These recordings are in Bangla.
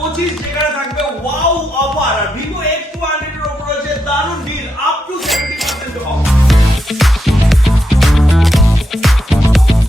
2025 যেখানে থাকবে ওয়াও অফার আর Vivo X200 এর উপর রয়েছে দারুণ deal up to 70% off.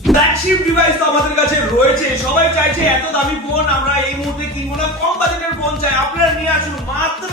Flagship device তো আমাদের কাছে রয়েছে, সবাই চাইছে এত দামি ফোন আমরা এই মুহূর্তে কিনবো না, কম বাজেটের ফোন চাই, আপনারা নিয়ে আসুন মাত্র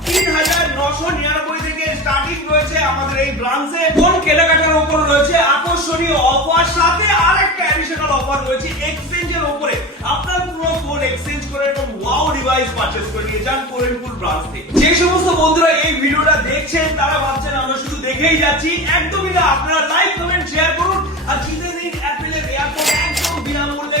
3999 থেকে স্টার্টিং রয়েছে আমাদের এই ব্রাঞ্চে। ফোন কেনাকাটার উপর রয়েছে আকর্ষণীয় অফার, সাথে আরেকটা অ্যাডিশনাল অফার রয়েছে এক্সচেঞ্জের উপরে। আপনার পুরো ফোন এক্সচেঞ্জ করে একটা ওয়াও ডিভাইস পারচেজ করে নিয়ে যান করিমপুর ব্রাঞ্চ থেকে। যে সমস্ত বন্ধুরা এই ভিডিওটা দেখছেন তারা ভাবছেন আমরা শুধু দেখেই যাচ্ছি, একদমই না। আপনারা লাইক কমেন্ট শেয়ার করুন আর জিতে নিন অ্যাপেলের এয়ারপোর্ট একদম বিনামূল্যে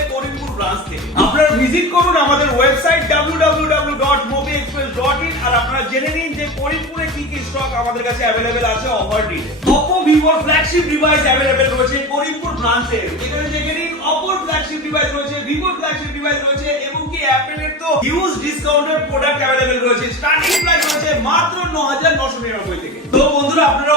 করিমপুর ব্রাঞ্চ থেকে। আপনারা ভিজিট করুন আমাদের ওয়েবসাইট www.mobiexpress.in আর আপনারা জেনে নিন যে করিমপুরে কি কি স্টক আমাদের কাছে अवेलेबल আছে offer delay. Oppo Vivo flagship device available রয়েছে করিমপুর ব্রাঞ্চে। এখানে দেখে নিন Oppo ফ্ল্যাগশিপ ডিভাইস রয়েছে, Vivo ফ্ল্যাগশিপ ডিভাইস রয়েছে এবং কি অ্যাপেলের তো হিউজ ডিসকাউন্টেড প্রোডাক্ট अवेलेबल রয়েছে। স্টার্টিং প্রাইস রয়েছে মাত্র 9999 থেকে। তো বন্ধুরা আপনারা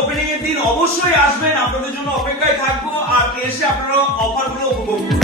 ওপেনিং এর দিন অবশ্যই আসবেন, আপনাদের জন্য অপেক্ষায় থাকবো আর এসে আপনারা অফারগুলো উপভোগ করুন।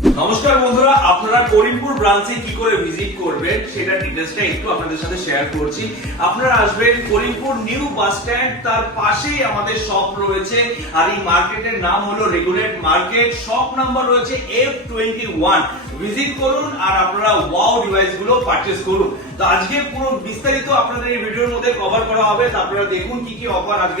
নমস্কার বন্ধুরা, আপনারা করিমপুর ব্রাঞ্চে কি করে ভিজিট করবেন সেটা ডিটেইলসটা একটু আপনাদের সাথে শেয়ার করছি। আপনারা আসবেন করিমপুর নিউ বাস স্ট্যান্ড, তার পাশেই আমাদের শপ রয়েছে আর এই মার্কেটের নাম হলো রেগুলেট মার্কেট। শপ নাম্বার রয়েছে F21। ভিজিট করুন আর আপনারা ওয়াও ডিভাইস গুলো পারচেজ করুন। তো আজকে পুরো বিস্তারিত আপনাদের এই ভিডিওর মধ্যে কভার করা হবে। আপনারা দেখুন কি কি অফার আজকে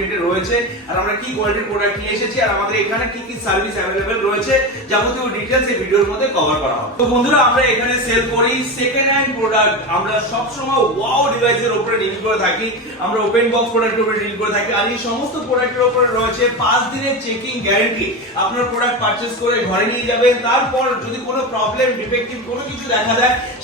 ডেটে রয়েছে আর আমরা কি কোয়ালিটির প্রোডাক্ট নিয়ে এসেছি আর আমাদের এখানে কি কি সার্ভিস अवेलेबल রয়েছে, যাবতীয় ডিটেইলস এই ভিডিওর মধ্যে কভার করা হবে। তো বন্ধুরা আমরা এখানে সেল করি সেকেন্ড হ্যান্ড প্রোডাক্ট। আমরা সব সময় ওয়াও ডিভাইসের উপরে ডিল করে থাকি, আমরা ওপেন বক্স প্রোডাক্টের উপরে ডিল করে থাকি আর এই সমস্ত প্রোডাক্টের উপরে রয়েছে 5 দিনের চেকিং গ্যারান্টি। আপনার প্রোডাক্ট পারচেজ করে ঘরে নিয়ে যাবেন, তারপর যদি কোনো প্রবলেম ডিফেক্টিভ কোনো কিছু দেখা যায়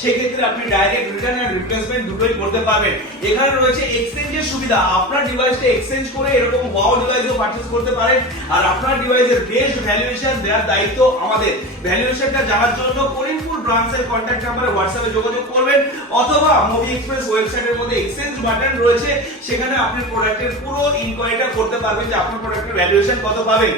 সেক্ষেত্রে আপনি ডাইরেক্ট রিটার্ন এন্ড রিপ্লেসমেন্ট দুটোই করতে পারবেন। এখানে রয়েছে এক্সচেঞ্জের সুবিধা, আপনার ডিভাইসটা এক্সচেঞ্জ করে এরকম ওয়াও ডিভাইসও পারচেজ করতে পারেন আর আপনার ডিভাইসের বেস্ট ভ্যালুয়েশন দেওয়ার দায়িত্ব আমাদের। ভ্যালুয়েশনটা জানার জন্য করিমপুর ব্রাঞ্চের কন্টাক্ট নম্বরে হোয়াটসঅ্যাপে যোগাযোগ করবেন অথবা মোবি এক্সপ্রেস ওয়েবসাইটের মধ্যে এক্সচেঞ্জ বাটন রয়েছে, সেখানে আপনি প্রোডাক্টের পুরো ইনকোয়ারিটা করতে পারবেন যে আপনার প্রোডাক্টের ভ্যালুয়েশন কত পাবেন।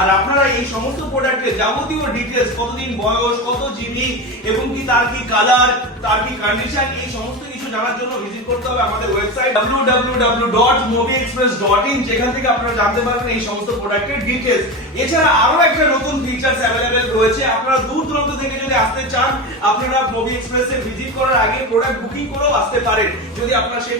আর আপনারা এই সমস্ত প্রোডাক্টের যাবতীয় ডিটেইলস, কতদিন বয়স, কত জিবি এবং কি তার কি কালার, তার কি কন্ডিশন, এই সমস্ত কিছু জানার জন্য ভিজিট করতে হবে আমাদের ওয়েবসাইট www.mobiexpress.in, যেখান থেকে আপনারা জানতে পারবেন এই সমস্ত প্রোডাক্টের ডিটেইলস। এছাড়া আরো একটা নতুন ফিচারস अवेलेबल রয়েছে। আপনারা দূর দূরান্ত থেকে যদি আসতে চান আপনারা মোবি এক্সপ্রেসে ভিজিট করার আগে প্রোডাক্ট বুকিং করেও আসতে পারেন যদি আপনার সেই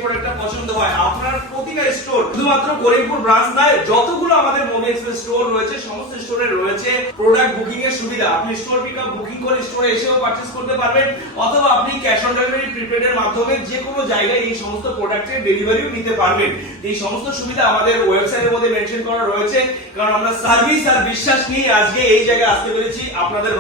প্রোডাক্টটা পছন্দ হয়। আপনার প্রতিটা স্টোর, শুধুমাত্র করিমপুর ব্রাঞ্চ নয়, যতগুলো আমাদের মোবি এক্সপ্রেস স্টোর রয়েছে সমস্ত স্টোরে রয়েছে প্রোডাক্ট বুকিং এর সুবিধা। আপনি স্টোর পিকআপ বুকিং করে স্টোরে এসেও পারচেজ করতে পারবেন অথবা আপনি ক্যাশ অন ডেলিভারি প্রিপেড এর মাধ্যমে যে কোনো জায়গায় এই সমস্ত প্রোডাক্টের ডেলিভারিও নিতে পারবেন। এই সমস্ত সুবিধা আমাদের ওয়েবসাইটের মধ্যে মেনশন করা রয়েছে, কারণ আমরা সার্ভিস আর বিশ্বাস নিয়ে আজকে এই জায়গায় আসতে পেরেছি আপনাদের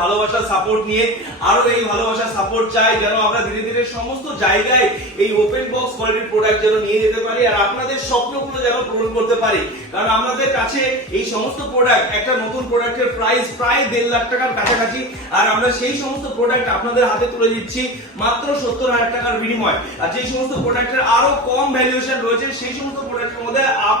ভালোবাসা সাপোর্ট নিয়ে। আরো এই ভালোবাসা সাপোর্ট চাই যেন আমরা ধীরে ধীরে সমস্ত জায়গায় এই ওপেন বক্স কোয়ালিটির প্রোডাক্ট যেন নিয়ে যেতে পারি আর আপনাদের স্বপ্নগুলো যেন পূরণ করতে পারি। কারণ আমাদের কাছে এই সমস্ত প্রোডাক্ট, একটা নতুন প্রোডাক্টের প্রাইস প্রায় 1.5 লাখ টাকার কাছাকাছি আর আমরা সেই সমস্ত প্রোডাক্ট আপনাদের হাতে তুলে দিচ্ছি মাত্র 70,000 টাকার বিনিময়। আর যে সমস্ত প্রোডাক্টের আরো কম ভ্যালুয়েশন রয়েছে সেই সমস্ত প্রোডাক্টের মধ্যে আপ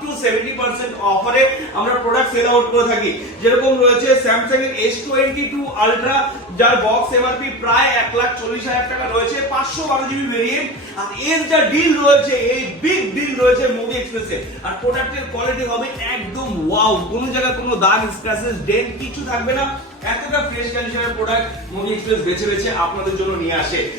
টু 70% অফারে আমরা প্রোডাক্ট সেল আউট করে থাকি। যেরকম রয়েছে স্যামসাং এর S22 আলট্রা, যার বক্স এমআরপি প্রায় 1,40,000 টাকা রয়েছে, 512 জিবি ভেরিয়েন্ট। আর এর যা ডিল রয়েছে, এই বিগ ডিল রয়েছে মোবি এক্সপ্রেসে। আর প্রোডাক্টের কোয়ালিটি হবে একদম ওয়াও, কোনো জায়গায় কোনো দাগ, স্ক্র্যাচেস, ডেন্ট কিছু থাকবে না। এতটা ফ্রেশ কন্ডিশনের প্রোডাক্ট মোবি এক্সপ্রেস বেছে বেছে আপনাদের জন্য নিয়ে আসে।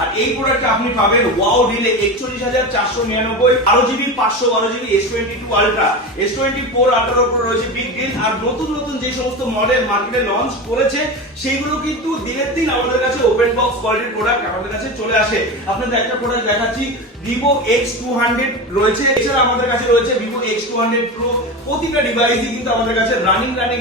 আর এই প্রোডাক্টটা আপনি পাবেন wow delay 41,499, 12 GB 512 GB S22 ultra, S24 আলট্রার উপর রয়েছে বিগ ডিল। আর নতুন নতুন যে সমস্ত মডেল মার্কেটে লঞ্চ করেছে সেইগুলো কিন্তু দিনের দিন আমাদের কাছে ওপেন বক্স কোয়ালিটির প্রোডাক্ট আমাদের কাছে চলে আসে। আপনাদের একটা প্রোডাক্ট দেখাচ্ছি, Vivo X200 রয়েছে। এছাড়া আমাদের কাছে রয়েছে Vivo X200 Pro। প্রতিটা ডিভাইসই কিন্তু আমাদের কাছে রানিং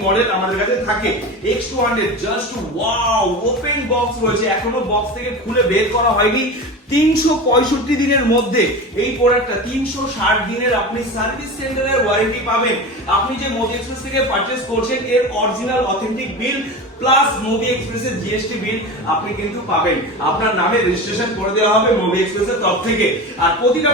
মডেল আমাদের কাছে থাকে। X200 just wow, open box রয়েছে, এখনো বক্স থেকে খুলে বের করা হয়নি। 365 দিনের মধ্যে এই প্রোডাক্টটা 360 দিনের আপনি সার্ভিস সেন্টারের ওয়ারেন্টি পাবেন। আপনি যে মোবি এক্সপ্রেস থেকে পারচেজ করছেন এর অরিজিনাল অথেন্টিক বিল প্লাস মুভি এক্সপ্রেসের জিএসটি বিল আপনি কিন্তু পাবেন, আপনার নামে রেজিস্ট্রেশন করে দেওয়া হবে মুভি এক্সপ্রেসের তরফ থেকে। আর প্রতিটা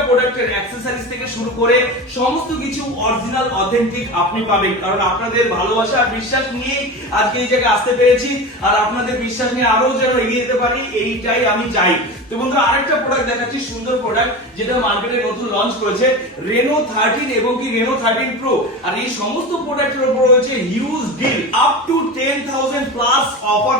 প্রোডাক্টের অ্যাকসেসরিজ থেকে শুরু করে সমস্ত কিছু অরিজিনাল অথেন্টিক আপনি পাবেন, কারণ আপনাদের ভালোবাসা আর বিশ্বাস নিয়েই আজকে এই জায়গায় আসতে পেরেছি। আর আপনাদের বিশ্বাস নিয়ে আরো যেন এগিয়ে যেতে পারি, এইটাই আমি চাই। তো বন্ধুরা আরেকটা প্রোডাক্ট দেখাচ্ছি, সুন্দর প্রোডাক্ট যেটা মার্কেটে নতুন লঞ্চ করেছে, রেনো 13 এবং কি রেনো 13 প্রো। আর এই সমস্ত প্রোডাক্টের উপর রয়েছে huge deal, up to 10,000 plus offer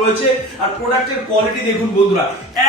রয়েছে। আর প্রোডাক্টের কোয়ালিটি দেখুন বন্ধুরা,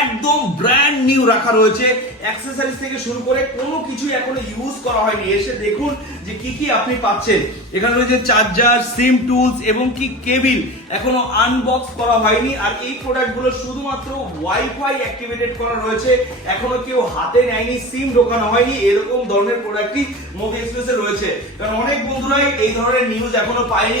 একদম ব্র্যান্ড নিউ রাখা রয়েছে, অ্যাকসেসরিজ থেকে শুরু করে কোনো কিছুই এখনো ইউজ করা হয়নি। এসে দেখুন যে কি কি আপনি পাচ্ছেন। এখানে রয়েছে চার্জার, সিম টুলস এবং কি কেবিল, এখনো আনবক্স করা হয়নি। আর এই প্রোডাক্টগুলো শুধুমাত্র ওয়াইফাই অ্যাক্টিভেটেড করা রয়েছে, এখনো কেউ হাতে নেয়নি, সিম ঢোকানো হয়নি। এরকম ধরনের প্রোডাক্টই মুভি এক্সপ্রেসে রয়েছে। কারণ অনেক বন্ধুরাই এই ধরনের নিউজ এখনো পায়নি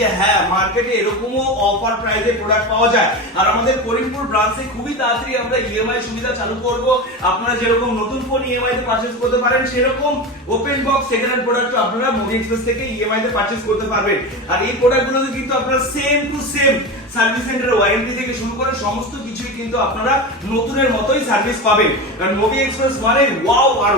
যে হ্যাঁ মার্কেটে এরকমও অফার প্রাইসে প্রোডাক্ট পাওয়া যায়। আর আমাদের করিমপুর ব্রাঞ্চে খুবই তাড়াতাড়ি আমরা ইএমআই সুবিধা চালু করব। আপনারা যেরকম নতুন ফোন ইএমআই তে পারচেজ করতে পারেন, সেরকম open box second hand product আপনারা মুভি এক্সপ্রেস থেকে ইএমআই তে পারচেজ করতে পারবেন। আর এই প্রোডাক্টগুলোতে কিন্তু আপনারা সেম টু সেম সার্ভিস সেন্টারের ওয়ারেন্টি থেকে শুরু করে সমস্ত কিছুই কিন্তু আপনারা নতুনের মতোই সার্ভিস পাবেন। কারণ মুভি এক্সপ্রেস মানে ওয়াও, আর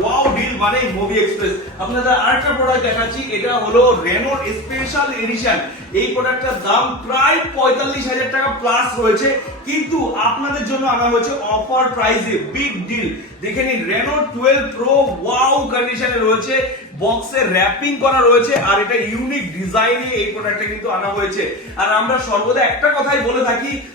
ওয়াও ডিল মানে মুভি এক্সপ্রেস। আপনারা আরেকটা প্রোডাক্ট দেখাচ্ছি, এটা হলো রেনোর স্পেশাল এডিশন। এই প্রোডাক্টটার দাম প্রায় 45,000 টাকা প্লাস রয়েছে, কিন্তু আপনাদের জন্য আনা হয়েছে অফার প্রাইসে, বিগ ডিল। দেখে নিন, রেনো 12 প্রো ওয়াও কন্ডিশনে রয়েছে, বক্সে র‍্যাপিং করা রয়েছে, আর এটা ইউনিক ডিজাইনে এই প্রোডাক্টটা কিন্তু আনা হয়েছে। আর আমরা সর্বদা একটা কথাই বলে থাকি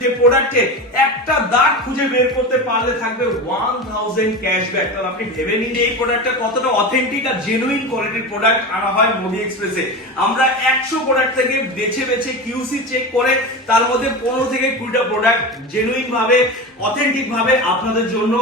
যে প্রোডাক্টে একটা দাগ খুঁজে বের করতে পারলে থাকবে 1000 ক্যাশব্যাক। তাহলে আপনি ভেবে নিন যে এই প্রোডাক্টটা কতটা অথেন্টিক আর জেনুইন কোয়ালিটির প্রোডাক্ট আনা হয় মুভি এক্সপ্রেসে। আমরা 100 প্রোডাক্ট থেকে বেছে বেছে কিউসি চেক করে তার মধ্যে 15 থেকে 20টা প্রোডাক্ট জেনুইন ভাবে অথেন্টিক ভাবে আপনাদের জন্য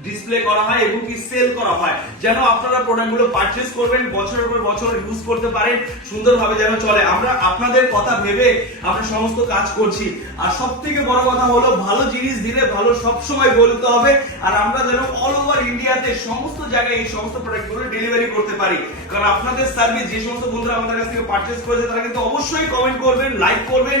ডিসপ্লে করা হয় এবং কি সেল করা হয়, যেন আপনারা প্রোডাক্টগুলো পারচেজ করবেন, বছরের পর বছর ইউজ করতে পারেন, সুন্দরভাবে যেন চলে। আমরা আপনাদের কথা ভেবে আমরা সমস্ত কাজ করছি। আর সবথেকে বড় কথা হলো ভালো জিনিস দিলে ভালো সব সময় বলতে হবে। আর আমরা যেন অল ওভার ইন্ডিয়াতে সমস্ত জায়গায় এই সমস্ত প্রোডাক্টগুলো ডেলিভারি করতে পারি। কারণ আপনাদের সার্ভিস, যে সমস্ত বন্ধুরা আমাদের কাছ থেকে পারচেজ করেছে তারা কিন্তু অবশ্যই কমেন্ট করবেন, লাইক করবেন,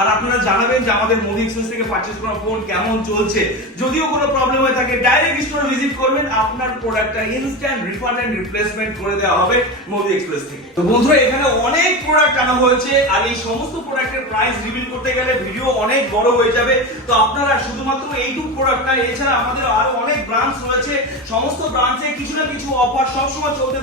আর আপনারা জানাবেন যে আমাদের মুভি এক্সপ্রেস থেকে পারচেজ করা ফোন কেমন চলছে। যদিও কোনো প্রবলেম হয়ে থাকে ডাইরেক্ট স্টোরে ভিজিট করবেন, আপনার প্রোডাক্টটা ইনস্ট্যান্ট রিফান্ড এন্ড রিপ্লেসমেন্ট করে দেওয়া হবে মুভি এক্সপ্রেস থেকে। তো বন্ধুরা এখানে অনেক প্রোডাক্ট আনা হয়েছে, আর এই সমস্ত প্রোডাক্টের প্রাইস রিভিল করতে গেলে ভিডিও অনেক বড় হয়ে যাবে। তো আপনারা শুধুমাত্র এইটুকু প্রোডাক্ট না, এছাড়া আমাদের আরো অনেক ব্রাঞ্চ রয়েছে, সমস্ত ব্রাঞ্চে কিছু না কিছু অফার সবসময় চলতে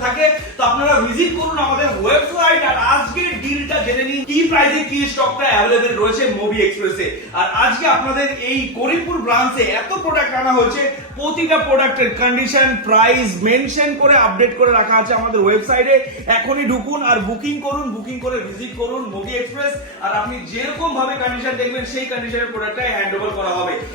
থাকে। তো আপনারা ভিজিট করুন আমাদের ওয়েবসাইট, আর আজকের ডিলটা জেনে নিন কি প্রাইসে কি স্টকটা অ্যাভেলেবেল রয়েছে মুভি এক্সপ্রেসে। আর আজকে আপনাদের এই করিমপুর ব্রাঞ্চে এত প্রোডাক্ট আনা হয়েছে, প্রতিটা প্রোডাক্টের কন্ডিশন, প্রাইস মেনশন করে আপডেট করে রাখা আছে আমাদের ওয়েবসাইটে। এখনই ঢুকুন আর বুকিং করুন, বুকিং করে ভিজিট করুন মুভি এক্সপ্রেস। আর আপনি যেরকম ভাবে কন্ডিশন দেখবেন সেই কন্ডিশনের প্রোডাক্টটাই হ্যান্ডওভার করা হবে।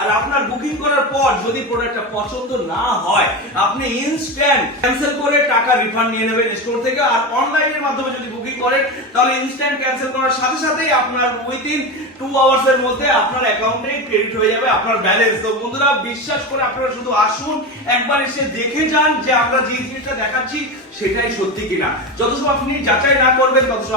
আর আপনার বুকিং করার পর যদি প্রোডাক্টটা পছন্দ না হয়, আপনি ইনস্ট্যান্ট ক্যান্সেল করে টাকা রিফান্ড নিয়ে নেবেন স্টোর থেকে। আর অনলাইনের মাধ্যমে যদি বুকিং করেন তাহলে ইনস্ট্যান্ট ক্যান্সেল করার সাথে সাথেই আপনার উইথিন 2 আওয়ার্স এর মধ্যে আপনার অ্যাকাউন্টে ক্রেডিট হয়ে যাবে আপনার ব্যালেন্স। তো বন্ধুরা বিশ্বাস করে আপনারা শুধু আসুন, একবার এসে দেখে যান যে আমরা যে জিনিসটা দেখাচ্ছি সেটাই সত্যি কিনা। যত সব আপনি যাচাই না করবেন তত সব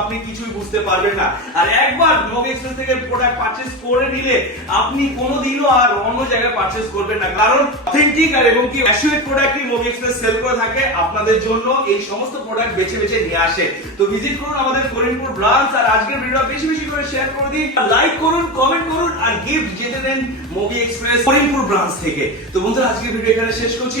আপনি কিছুই বুঝতে পারবেন না। আর একবার মুভি এক্সপ্রেস থেকে প্রোডাক্ট পারচেজ করে নিলে আপনি কোনোদিনও আর অন্য জায়গায় পারচেজ করবেন না, কারণ অথেন্টিক আর এবং কি অ্যাসিওর প্রোডাক্টই মুভি এক্সপ্রেস সেল করে থাকে। আপনাদের জন্য এই সমস্ত প্রোডাক্ট বেছে বেছে নিয়ে আসে। তো ভিজিট করুন আমাদের করিমপুর ব্রাঞ্চ, আর আজকের ভিডিও বেশি বেশি করে শেয়ার করে দিন, লাইক করুন, কমেন্ট করুন, আর গিফট জিতে নেন মুভি এক্সপ্রেস করিমপুর ব্রাঞ্চ থেকে। তো বন্ধুরা আজকের ভিডিও এখানে শেষ করছি।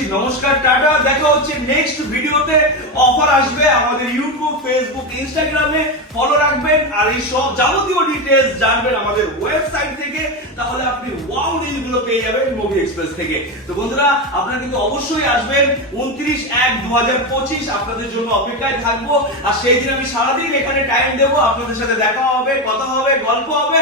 নমস্কার, টাটা, দেখা হচ্ছে নেক্সট ভিডিওতে। অফার আসবে আমাদের ইউটিউব, ফেসবুক, ইনস্টাগ্রামে ফলো রাখবেন, আর এই সব যাবতীয় ডিটেইলস জানবেন আমাদের ওয়েবসাইট থেকে। তাহলে আপনি ওয়াও ডিলগুলো পেয়ে যাবেন মুভি এক্সপ্রেস থেকে। তো বন্ধুরা আপনারা কিন্তু অবশ্যই আসবেন 29/1/2025, আপনাদের জন্য অপেক্ষায় থাকবো। আর সেই দিন আমি সারাদিন এখানে টাইম দেবো, আপনাদের সাথে দেখা হবে, কথা হবে, গল্প হবে,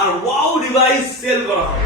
আর ওয়াও ডিভাইস সেল করা হবে।